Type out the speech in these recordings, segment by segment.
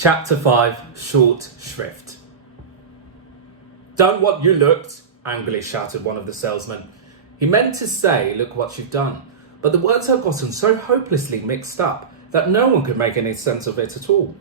Chapter 5, Short Shrift. "Done what you looked," angrily shouted one of the salesmen. He meant to say, "Look what you've done," but the words had gotten so hopelessly mixed up that no one could make any sense of it at all.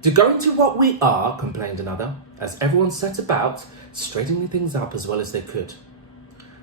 "To go into what we are," complained another, as everyone set about straightening things up as well as they could.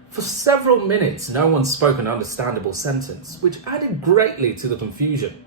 For several minutes, no one spoke an understandable sentence, which added greatly to the confusion.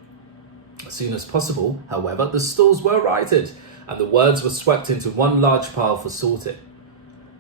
As soon as possible, however, the stalls were righted, and the words were swept into one large pile for sorting.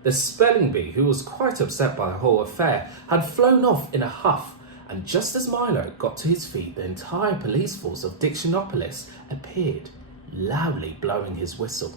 The spelling bee, who was quite upset by the whole affair, had flown off in a huff, and just as Milo got to his feet, the entire police force of Dictionopolis appeared, loudly blowing his whistle.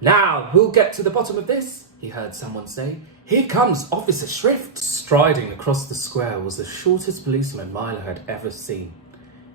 "Now, who'll get to the bottom of this?" he heard someone say. "Here comes Officer Shrift." Striding across the square was the shortest policeman Milo had ever seen.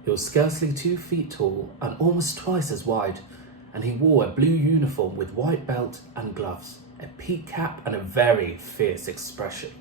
He was scarcely 2 feet tall and almost twice as wide, and he wore a blue uniform with white belt and gloves, a peak cap and a very fierce expression.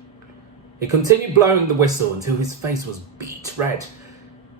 He continued blowing the whistle until his face was beet red,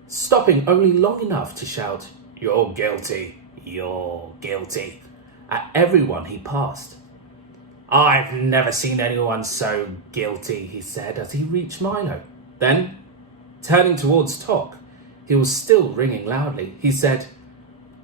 stopping only long enough to shout, "You're guilty, you're guilty," at everyone he passed. "I've never seen anyone so guilty," he said as he reached Milo. Then, turning towards Tock, he was still ringing loudly, he said,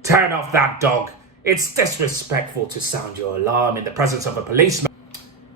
"Turn off that dog. It's disrespectful to sound your alarm in the presence of a policeman."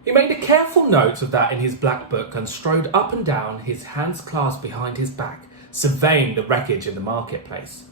He made a careful note of that in his black book and strode up and down, his hands clasped behind his back, surveying the wreckage in the marketplace.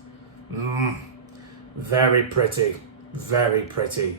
Very pretty,"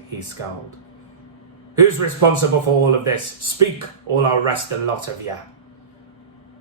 he scowled. "Who's responsible for all of this? Speak, or I'll arrest the lot of ya."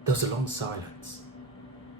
There was a long silence.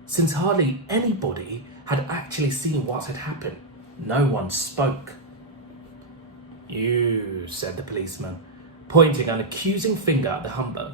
Since hardly anybody had actually seen what had happened, no one spoke. "You," said the policeman, pointing an accusing finger at the humbug,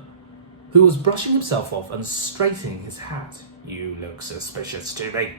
who was brushing himself off and straightening his hat. "You look suspicious to me."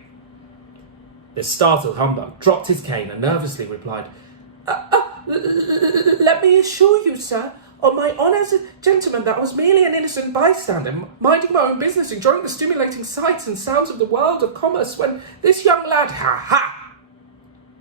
The startled humbug dropped his cane and nervously replied, "Let me assure you, sir, on my honour as a gentleman, that I was merely an innocent bystander, minding my own business, enjoying the stimulating sights and sounds of the world of commerce, when this young lad—" "Ha!"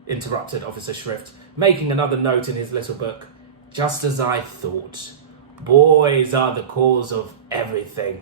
interrupted Officer Shrift, making another note in his little book. "Just as I thought. Boys are the cause of everything."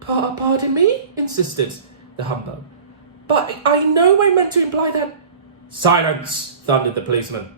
"Pardon me?" insisted the humbug. "But I in no way meant to imply that—" "Silence!" thundered the policeman,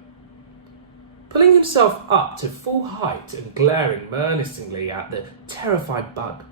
pulling himself up to full height and glaring menacingly at the terrified bug.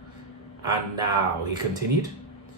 "And now," he continued,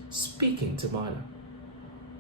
speaking to Milo,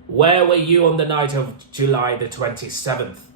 "where were you on the night of July the 27th?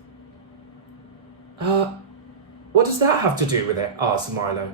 What does that have to do with it?" asked Milo.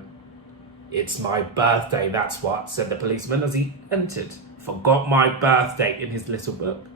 "It's my birthday, that's what," said the policeman as he entered. Forgot my birthday in his little book.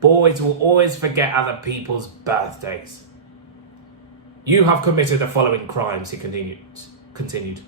Boys will always forget other people's birthdays. "You have committed the following crimes," he continued.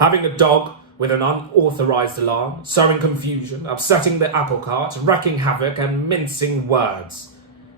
"Having a dog with an unauthorized alarm, sowing confusion, upsetting the apple cart, wreaking havoc, and mincing words.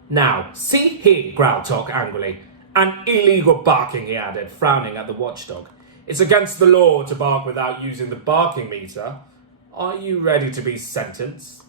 Now, see here," growled Tock angrily. "And illegal barking," he added, frowning at the watchdog. "It's against the law to bark without using the barking meter. Are you ready to be sentenced?"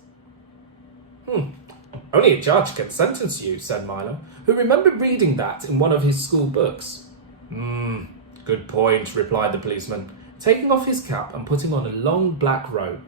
"Only a judge can sentence you," said Milo, who remembered reading that in one of his school books. Good point," replied the policeman, taking off his cap and putting on a long black robe.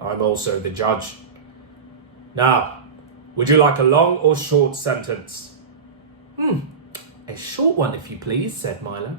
"I'm also the judge. Now, would you like a long or short sentence?" "A short one, if you please," said Milo.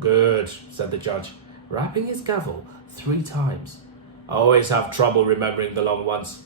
"Good," said the judge, rapping his gavel 3 times. "I always have trouble remembering the long ones.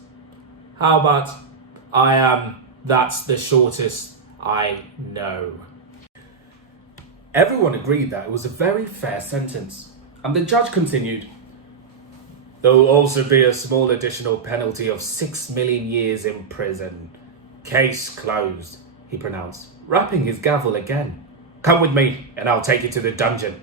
How about that's the shortest I know." Everyone agreed that it was a very fair sentence, and the judge continued, "There will also be a small additional penalty of 6 million years in prison. Case closed," he pronounced, rapping his gavel again. "Come with me, and I'll take you to the dungeon."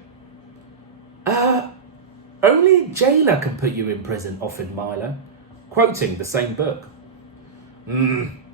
Only a jailer can put you in prison," offered Milo, quoting the same book.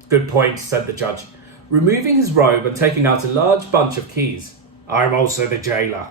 Good point," said the judge, removing his robe and taking out a large bunch of keys. "I'm also the jailer."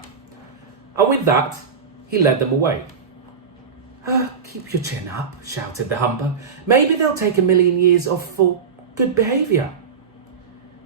And with that, he led them away. Keep your chin up, shouted the humbug. Maybe they'll take 1,000,000 years off for good behaviour.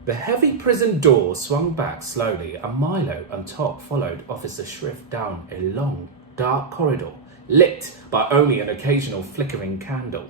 The heavy prison door swung back slowly, and Milo and Tok followed Officer Shrift down a long, dark corridor, lit by only an occasional flickering candle.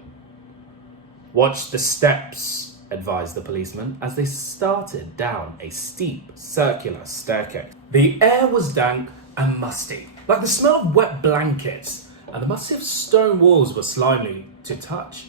Watch the steps, advised the policeman as they started down a steep, circular staircase. The air was dank and musty, like the smell of wet blankets, and the massive stone walls were slimy to touch.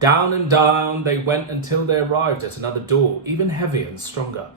Down and down they went until they arrived at another door, even heavier and stronger,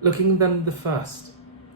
looking than the first.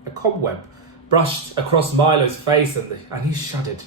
A cobweb brushed across Milo's face and he shuddered.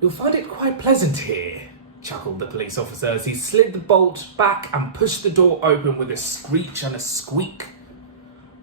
You'll find it quite pleasant here, chuckled the police officer as he slid the bolt back and pushed the door open with a screech and a squeak.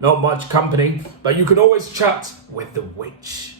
Not much company, but you can always chat with the witch.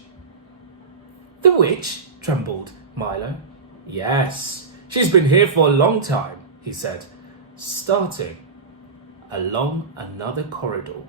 The witch? Trembled Milo. Yes. She's been here for a long time, he said, starting along another corridor.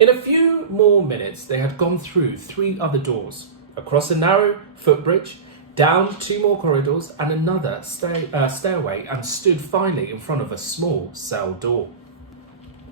In a few more minutes, they had gone through 3 other doors, across a narrow footbridge, down 2 more corridors and another stairway, and stood finally in front of a small cell door.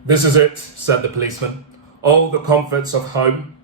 This is it, said the policeman. All the comforts of home.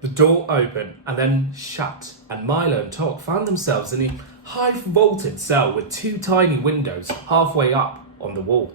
The door opened and then shut, and Milo and Tok found themselves in a high-vaulted cell with 2 tiny windows halfway up on the wall.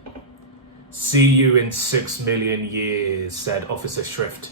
See you in 6,000,000 years, said Officer Shrift,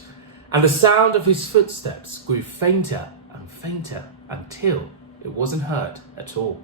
and the sound of his footsteps grew fainter and fainter until it wasn't heard at all.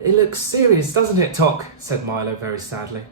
It looks serious, doesn't it, Tok? Said Milo very sadly.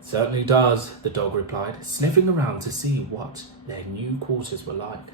Certainly does, the dog replied, sniffing around to see what their new quarters were like.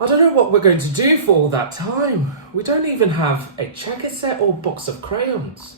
I don't know what we're going to do for all that time. We don't even have a checker set or box of crayons.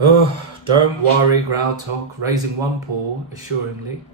Oh, don't worry, growled Tok, raising one paw assuringly.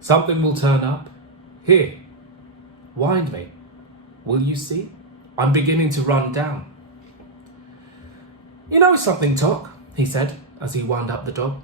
Something will turn up. Here, wind me. Will you see? I'm beginning to run down. You know something, Tok, he said as he wound up the dog.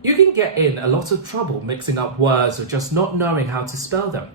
You can get in a lot of trouble mixing up words or just not knowing how to spell them.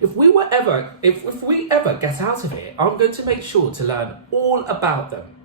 If we ever get out of here, I'm going to make sure to learn all about them.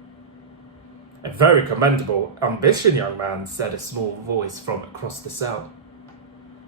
A very commendable ambition, young man, said a small voice from across the cell.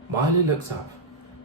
Milo looked up,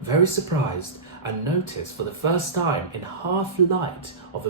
very surprised, and noticed for the first time in half light of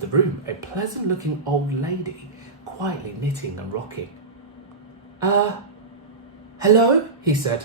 the room a pleasant-looking old lady quietly knitting and rocking. Hello, he said.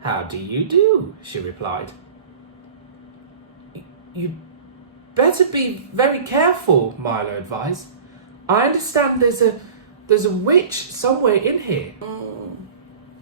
How do you do? She replied. You'd better be very careful, Milo advised. I understand there's a witch somewhere in here.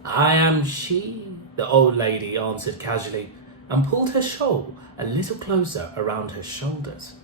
I am she, the old lady answered casually, and pulled her shawl a little closer around her shoulders.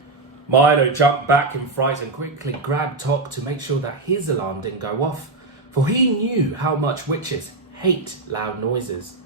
Milo jumped back in fright and quickly grabbed Tok to make sure that his alarm didn't go off, for he knew how much witches hate loud noises.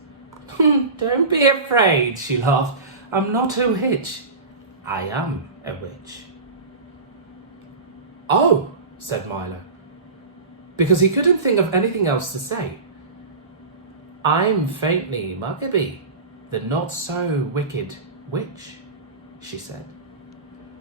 Don't be afraid, she laughed. I'm not a witch. I am a witch. Oh, said Milo, because he couldn't think of anything else to say. I'm Faintly Muggaby, the not-so-wicked witch, she said.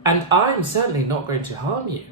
And I'm certainly not going to harm you.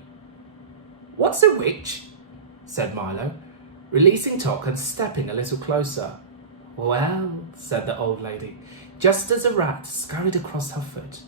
What's a witch? Said Milo, releasing Tok and stepping a little closer. Well, said the old lady, just as a rat scurried across her foot,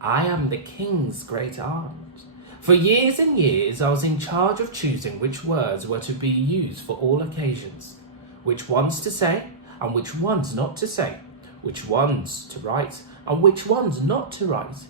I am the king's great aunt. For years and years I was in charge of choosing which words were to be used for all occasions, which ones to say and which ones not to say, which ones to write and which ones not to write.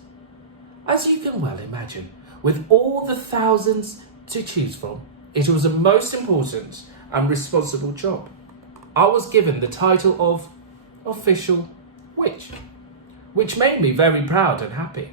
As you can well imagine, with all the thousands to choose from, it was a most important and responsible job. I was given the title of Official Witch, which made me very proud and happy.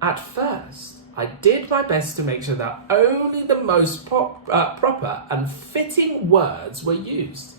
At first, I did my best to make sure that only the most proper and fitting words were used.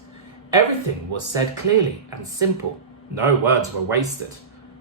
Everything was said clearly and simple. No words were wasted.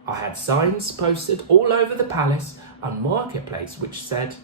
I had signs posted all over the palace and marketplace which said,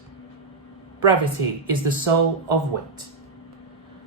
"Brevity is the soul of wit."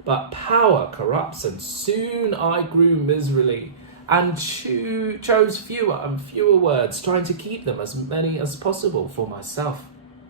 But power corrupts, and soon I grew miserly and chose fewer and fewer words, trying to keep them as many as possible for myself.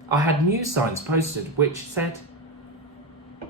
I had new signs posted which said,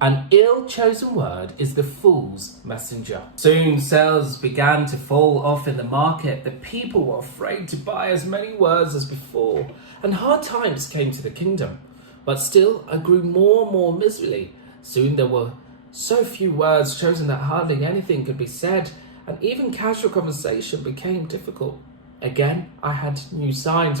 "An ill-chosen word is the fool's messenger." Soon sales began to fall off in the market. The people were afraid to buy as many words as before, and hard times came to the kingdom. But still, I grew more and more miserly. Soon there were so few words chosen that hardly anything could be said, and even casual conversation became difficult. Again, I had new signs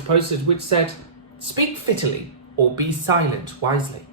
posted which said, "Speak fittily or be silent wisely."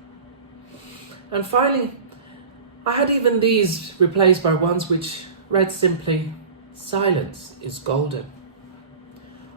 And finally, I had even these replaced by ones which read simply, "Silence is golden."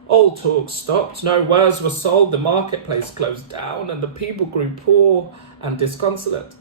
All talk stopped, no words were sold, the marketplace closed down, and the people grew poor and disconsolate.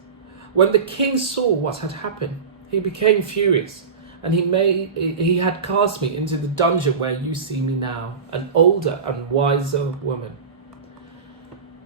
When the king saw what had happened, he became furious, and he had cast me into the dungeon where you see me now, an older and wiser woman.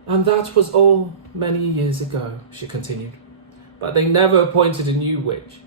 "And that was all many years ago," she continued. "But they never appointed a new witch,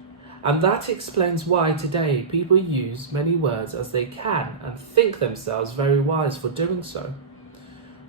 and that explains why today people use many words as they can and think themselves very wise for doing so.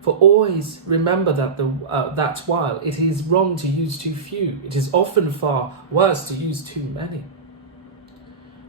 For always remember that that while it is wrong to use too few, it is often far worse to use too many."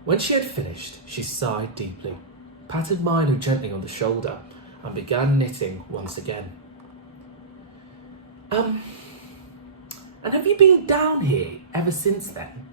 When she had finished, she sighed deeply, patted Milo gently on the shoulder, and began knitting once again. And have you been down here ever since then?"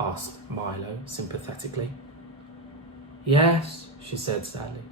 asked Milo sympathetically. "Yes," she said sadly.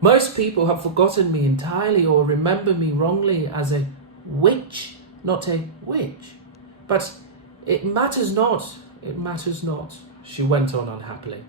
"Most people have forgotten me entirely or remember me wrongly as a witch, not a witch. But it matters not, she went on unhappily,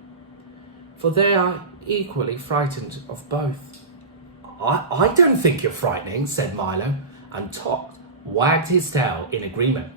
"for they are equally frightened of both." I don't think you're frightening," said Milo, and Tot wagged his tail in agreement.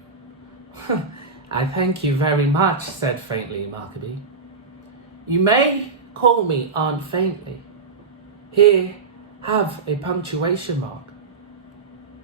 "I thank you very much," said faintly Markaby. "You may call me Aunt Faintly. Here, have a punctuation mark."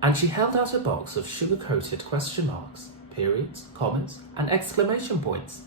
And she held out a box of sugar-coated question marks, periods, commas, and exclamation points.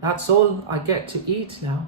"That's all I get to eat now."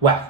"Well,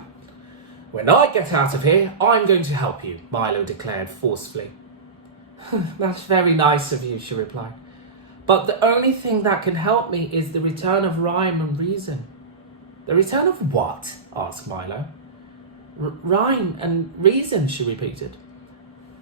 when I get out of here, I'm going to help you," Milo declared forcefully. "That's very nice of you," she replied. "But the only thing that can help me is the return of rhyme and reason." "The return of what?" asked Milo. Rhyme and reason," she repeated.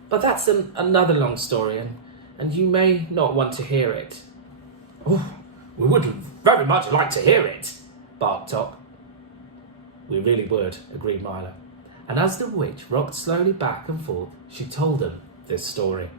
"But that's another long story, and you may not want to hear it." "Oh, we would very much like to hear it," barked Tot. "We really would," agreed Milo. And as the witch rocked slowly back and forth, she told them this story.